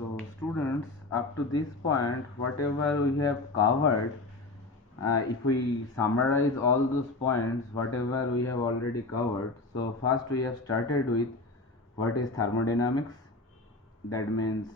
So students, up to this point, whatever we have covered, if we summarize all those points, whatever we have already covered. So first we have started with what is thermodynamics. That means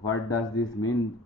what does this mean?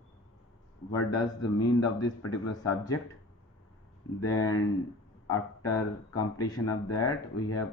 What does the mean of this particular subject? Then after completion of that, we have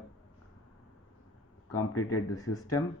completed the system,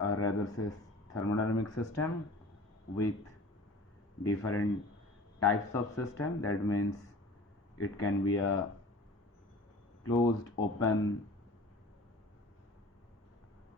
or rather say thermodynamic system, with different types of system. That means it can be a closed, open,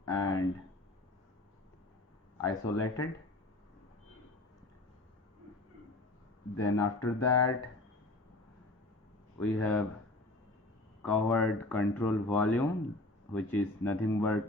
and isolated. Then after that we have covered control volume, which is nothing but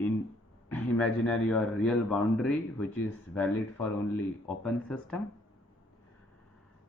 in imaginary or real boundary which is valid for only open system,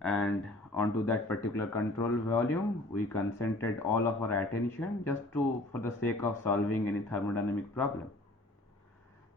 and onto that particular control volume we concentrated all of our attention just to for the sake of solving any thermodynamic problem.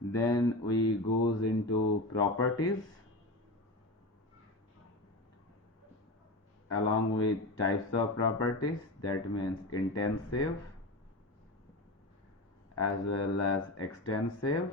Then we goes into properties along with types of properties, that means intensive as well as extensive.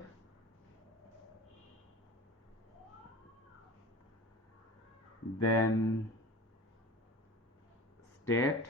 Then state,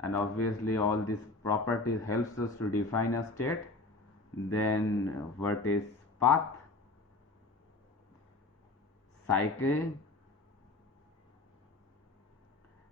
and obviously all these properties helps us to define a state. Then what is path, cycle,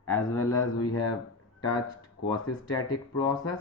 as well as we have touched quasi-static process.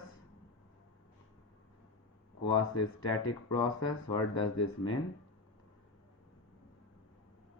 Quasi-static process, what does this mean?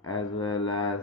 As well as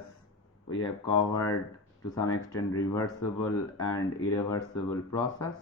we have covered to some extent reversible and irreversible process.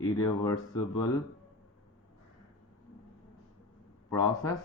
Irreversible process,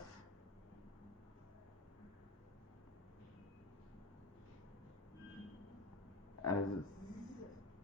as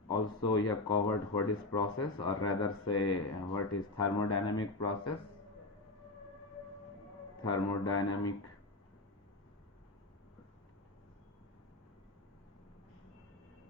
also we have covered what is process, or rather say what is thermodynamic process. Thermodynamic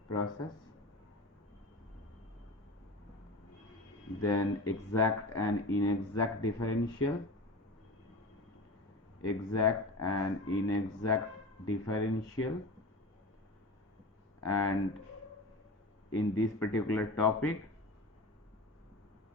process. Then exact and inexact differential. Exact and inexact differential. And in this particular topic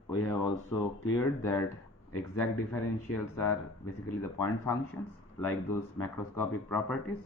we have also cleared that exact differentials are basically the point functions, like those macroscopic properties,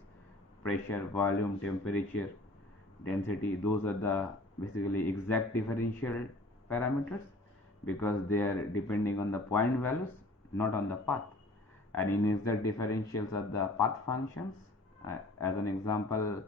pressure, volume, temperature, density. Those are the basically exact differential parameters, because they are depending on the point values, not on the path. And inexact differentials are the path functions. As an example,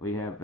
we have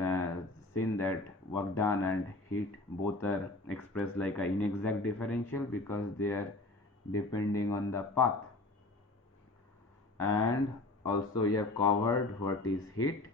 seen that work done and heat both are expressed like an inexact differential because they are depending on the path. And also we have covered what is heat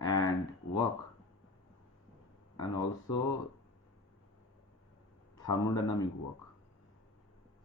and work, and also thermodynamic work.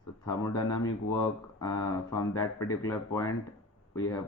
So thermodynamic work, from that particular point we have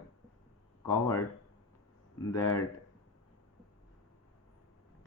covered that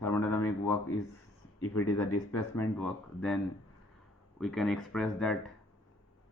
thermodynamic work is, if it is a displacement work, then we can express that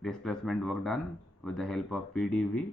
displacement work done with the help of PdV.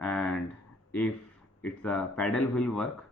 And if it's a paddle wheel work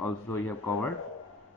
also we have covered.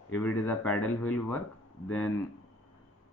If it is a paddle wheel work, then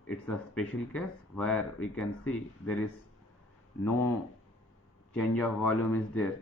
it's a special case where we can see there is no change of volume is there,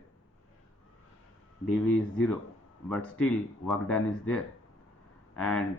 dV is 0, but still work done is there, and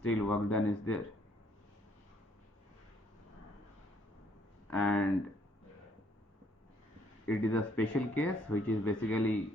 still work done is there. And it is a special case which is basically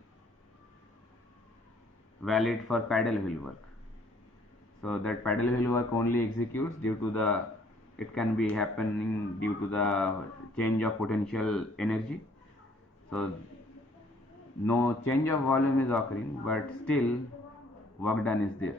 valid for paddle wheel work. So that paddle wheel work only executes due to the, it can be happening due to the change of potential energy, So no change of volume is occurring, but still work done is there.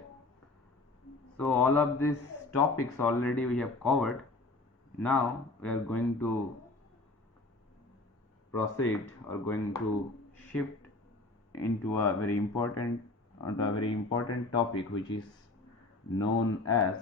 So all of these topics already we have covered. Now we are going to proceed or going to shift into a very important topic, which is known as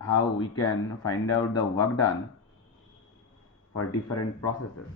how we can find out the work done for different processes,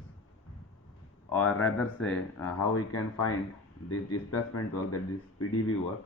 or rather say how we can find this displacement work, that is PDV work,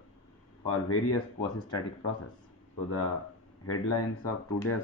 for various quasi-static process. So the headlines of today's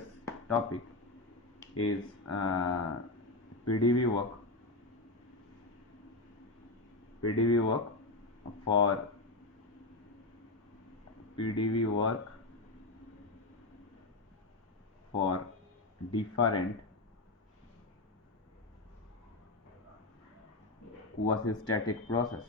topic is PDV work for PDV work for different quasi-static process.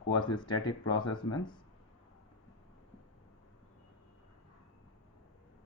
Quasi-static process means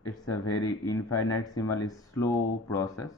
it's a very infinitesimally slow process,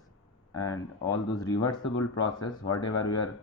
and all those reversible process, whatever we are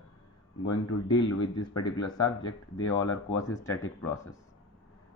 going to deal with this particular subject, they all are quasi-static process,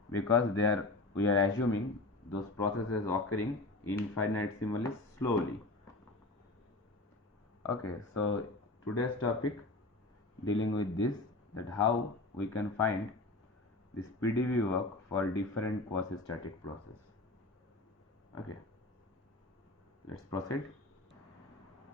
because we are assuming those processes occurring infinitesimally slowly. Okay, so today's topic dealing with this, that how we can find this PDV work for different quasi-static process. Okay, let's proceed.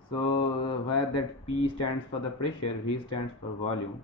So where that P stands for the pressure, V stands for volume,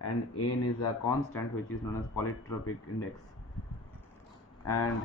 and N is a constant which is known as polytropic index, and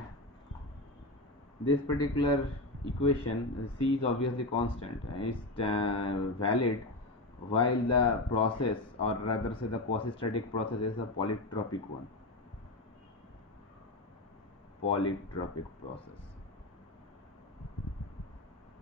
this particular equation, C is obviously constant, is valid while the process, or rather say the quasi-static process, is a polytropic one. Polytropic process.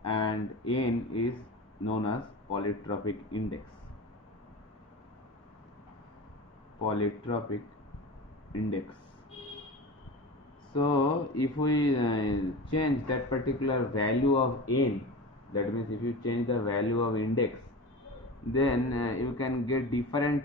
And N is known as polytropic index. Polytropic index. So if we change that particular value of N, that means if you change the value of index, then you can get different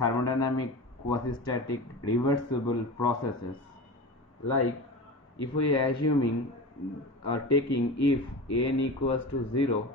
thermodynamic quasi-static reversible processes. Like if we assuming or taking if N equals to 0,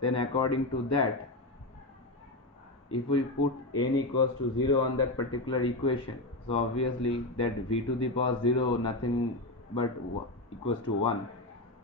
then according to that, if we put N equals to 0 on that particular equation, so obviously that V to the power 0 nothing but equals to 1.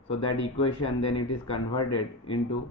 So that equation, then it is converted into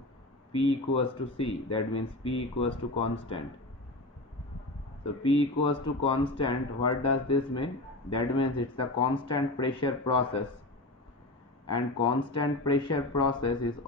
P equals to C, that means P equals to constant. So P equals to constant, what does this mean? That means it's a constant pressure process, and constant pressure process, it is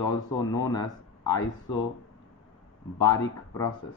also known as isobaric process.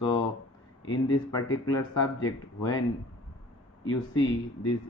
So in this particular subject, when you see this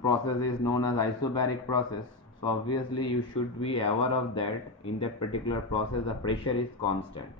process is known as isobaric process, so obviously you should be aware of that in that particular process the pressure is constant.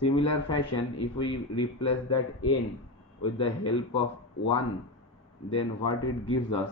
Similar fashion, if we replace that N with the help of 1, then what it gives us?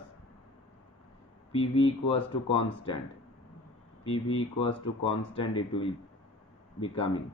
PV equals to constant. PV equals to constant it will be coming.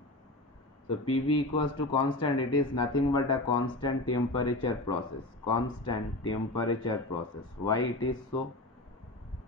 So PV equals to constant, it is nothing but a constant temperature process. Constant temperature process. Why it is so?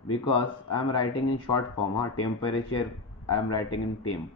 Because I am writing in short form, temperature I am writing in temp.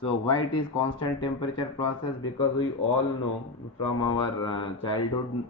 So why it is constant temperature process? Because we all know from our childhood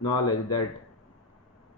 knowledge that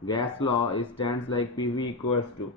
gas law stands like PV equals to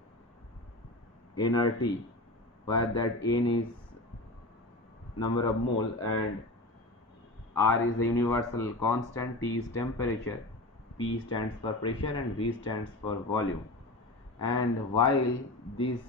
nRT, where that N is number of mole and R is the universal constant, T is temperature, P stands for pressure, and V stands for volume. And while this,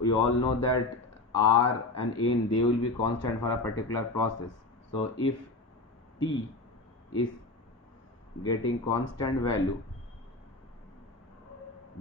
we all know that R and N, they will be constant for a particular process. So if T is getting constant value,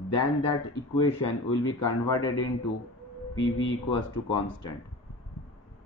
then that equation will be converted into PV equals to constant,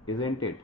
isn't it?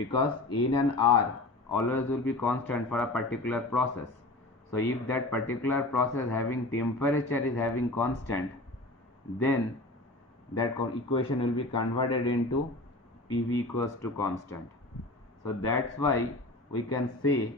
because n and r always will be constant for a particular process. So if that particular process having temperature is having constant, then that equation will be converted into PV equals to constant. So that's why we can say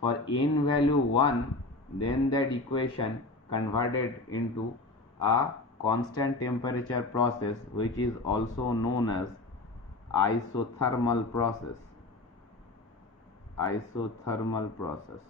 for n value 1, then that equation converted into a constant temperature process, which is also known as isothermal process. Isothermal process.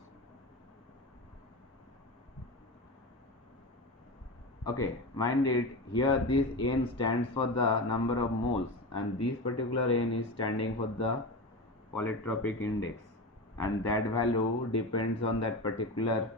Okay, mind it, here this n stands for the number of moles and this particular n is standing for the polytropic index, and that value depends on that particular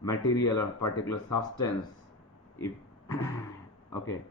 material or particular substance. If okay,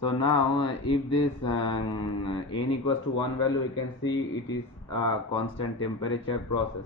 so now if this n equals to 1 value, we can see it is a constant temperature process.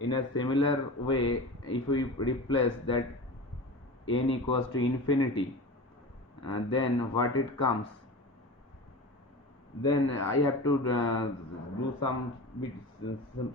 In a similar way, if we replace that n equals to infinity, then what it comes, then I have to do some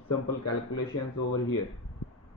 simple calculations over here.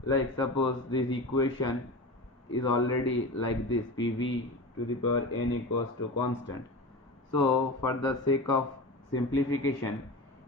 Like suppose this equation is already like this, PV to the power n equals to constant. So for the sake of simplification,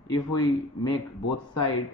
if we make both sides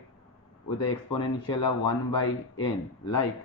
with the exponential of 1 by n, like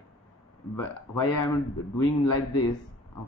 why I am doing like this,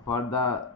for the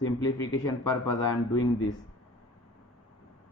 simplification purpose I am doing this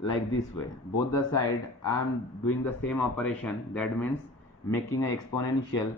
like this way. Both the side I am doing the same operation, that means making an exponential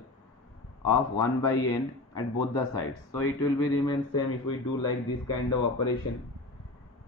of 1 by n at both the sides. So it will be remain same if we do like this kind of operation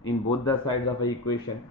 in both the sides of a equation.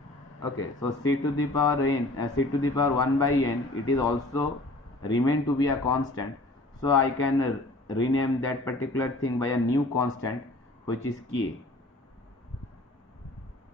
Okay, so c to the power n, c to the power 1 by n, it is also remain to be a constant. So I can rename that particular thing by a new constant, which is k.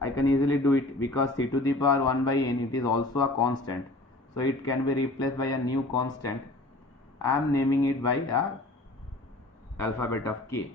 I can easily do it because c to the power 1 by n, it is also a constant, so it can be replaced by a new constant. I am naming it by a alphabet of k.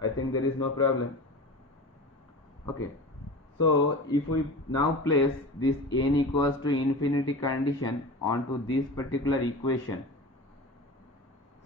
I think there is no problem. Okay, so if we now place this n equals to infinity condition onto this particular equation,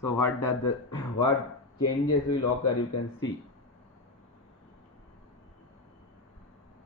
so what does the what changes will occur, you can see.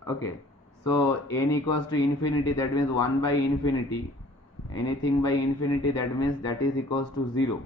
Okay, so n equals to infinity, that means 1 by infinity. Anything by infinity, that means that is equals to 0.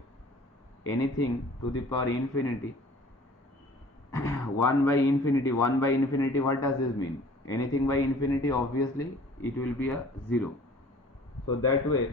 Anything to the power infinity 1 by infinity, 1 by infinity, what does this mean? Anything by infinity, obviously it will be a 0. So that way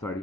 sorry,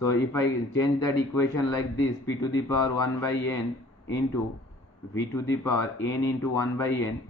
so if I change that equation like this, p to the power 1 by n into v to the power n into 1 by n,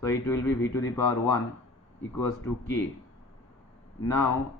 so it will be v to the power 1 equals to k. Now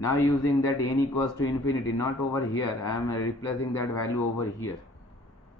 using that n equals to infinity, not over here, I am replacing that value over here.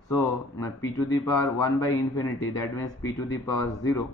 So p to the power 1 by infinity, that means p to the power 0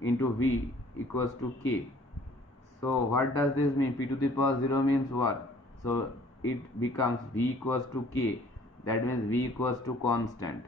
into v equals to k. So what does this mean? P to the power 0 means what? So it becomes v equals to k, that means v equals to constant.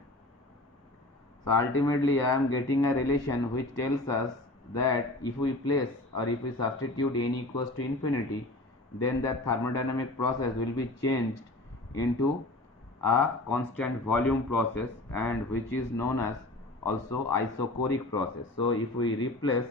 So ultimately I am getting a relation which tells us that if we place or if we substitute n equals to infinity, then the thermodynamic process will be changed into a constant volume process, and which is known as also isochoric process. So if we replace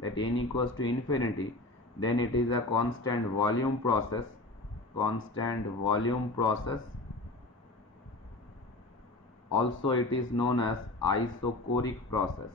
that n equals to infinity, then it is a constant volume process, also it is known as isochoric process.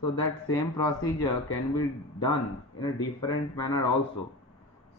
So that same procedure can be done in a different manner also.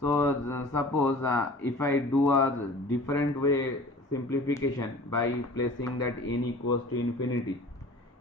So suppose if I do a different way simplification by placing that n equals to infinity,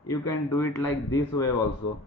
you can do it like this way also.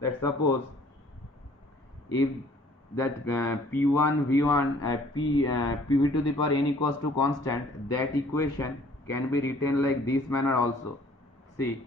That suppose if that p1 v1 pv to the power n equals to constant, that equation can be written like this manner also. See,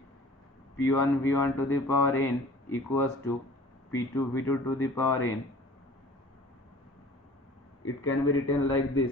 p1 v1 to the power n equals to p2 v2 to the power n. It can be written like this.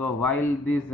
So while this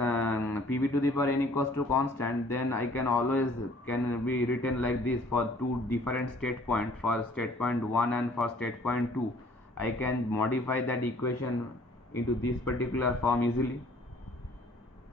PV to the power n equals to constant, then I can always can be written like this for two different state point, for state point 1 and for state point 2. I can modify that equation into this particular form easily.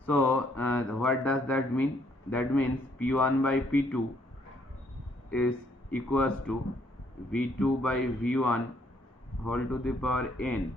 So what does that mean? That means P1 by P2 is equals to V2 by V1 whole to the power n.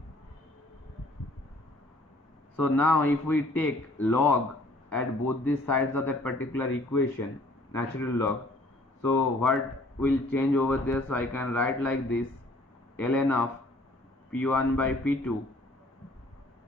So now if we take log at both the sides of that particular equation, natural log, so what will change over there? So I can write like this: ln of P1 by P2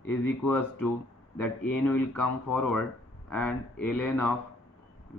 is equals to, that n will come forward, and ln of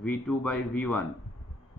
V2 by V1,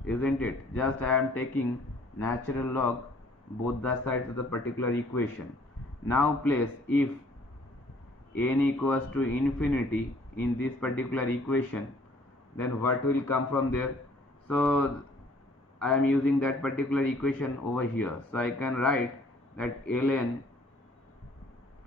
isn't it? Just I am taking natural log both the sides of the particular equation. Now place if n equals to infinity in this particular equation, then what will come from there? So I am using that particular equation over here. So I can write that ln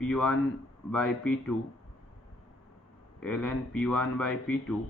P1 by P2, ln P1 by P2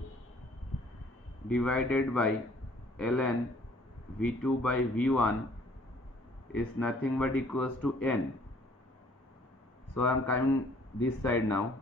divided by ln V2 by V1 is nothing but equals to n. So I am coming this side now.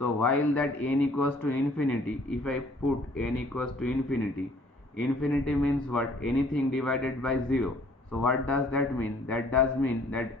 So while that n equals to infinity, if I put n equals to infinity, infinity means what? Anything divided by 0. So what does that mean? That does mean that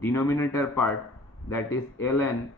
denominator part, that is ln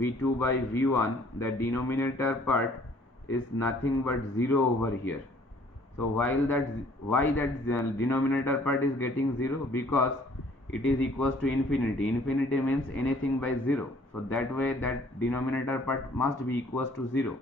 V2 by V1, the denominator part is nothing but 0 over here. So why that denominator part is getting 0? Because it is equals to infinity. Infinity means anything by 0. So that way that denominator part must be equals to 0.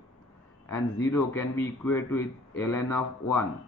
And 0 can be equated to ln of 1.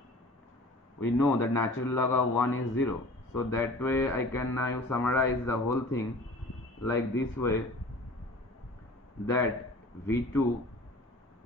We know that natural log of 1 is 0. So that way I can now summarize the whole thing like this way, that V2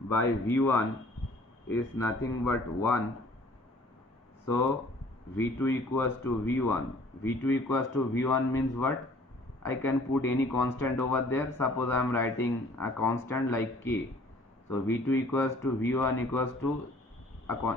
by V1 is nothing but 1. So V2 equals to V1. V2 equals to V1 means what? I can put any constant over there. Suppose I am writing a constant like K. So V2 equals to V1 equals to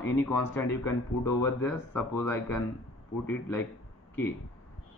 any constant you can put over there. Suppose I can put it like K.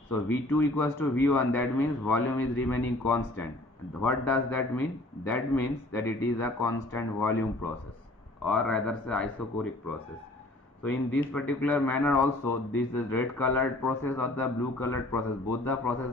So V2 equals to V1, that means volume is remaining constant. What does that mean? That means that it is a constant volume process, or rather say isochoric process. So in this particular manner also, this is red colored process or the blue colored process, both the process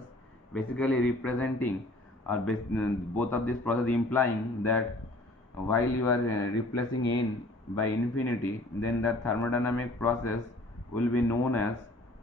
basically representing, or both of this process implying that while you are replacing n by infinity, then the thermodynamic process will be known as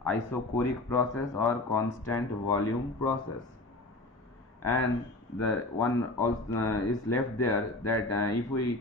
isochoric process or constant volume process. And the one also is left there, that if we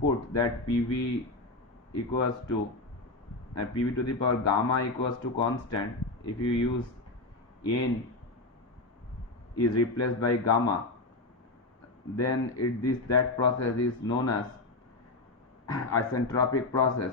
put that PV equals to PV to the power gamma equals to constant, if you use n is replaced by gamma, then that process is known as isentropic process,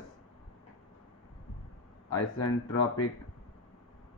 isentropic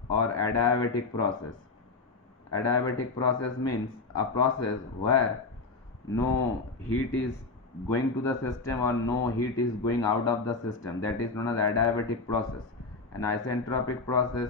or adiabatic process. Adiabatic process means a process where no heat is going to the system or no heat is going out of the system. That is known as adiabatic process. An isentropic process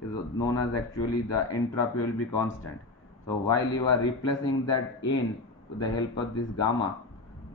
is known as, actually the entropy will be constant. So while you are replacing that n with the help of this gamma,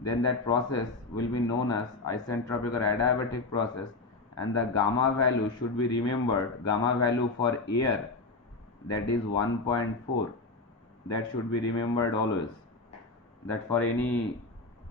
then that process will be known as isentropic or adiabatic process, and the gamma value should be remembered. Gamma value for air, that is 1.4. that should be remembered always, that for any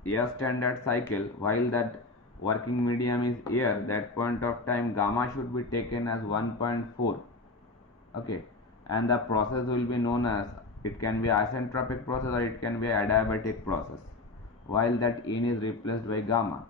air standard cycle, while that working medium is air, that point of time gamma should be taken as 1.4. okay, and the process will be known as, it can be isentropic process or it can be adiabatic process, while that n is replaced by gamma.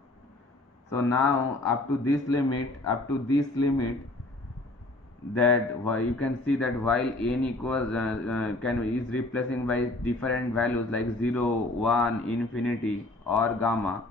So now up to this limit, that you can see that while n equals is replacing by different values like 0, 1, infinity or gamma,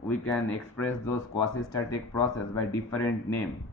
we can express those quasi-static process by different name.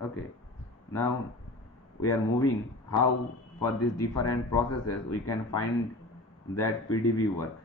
Okay, now we are moving how for these different processes we can find that PDB work.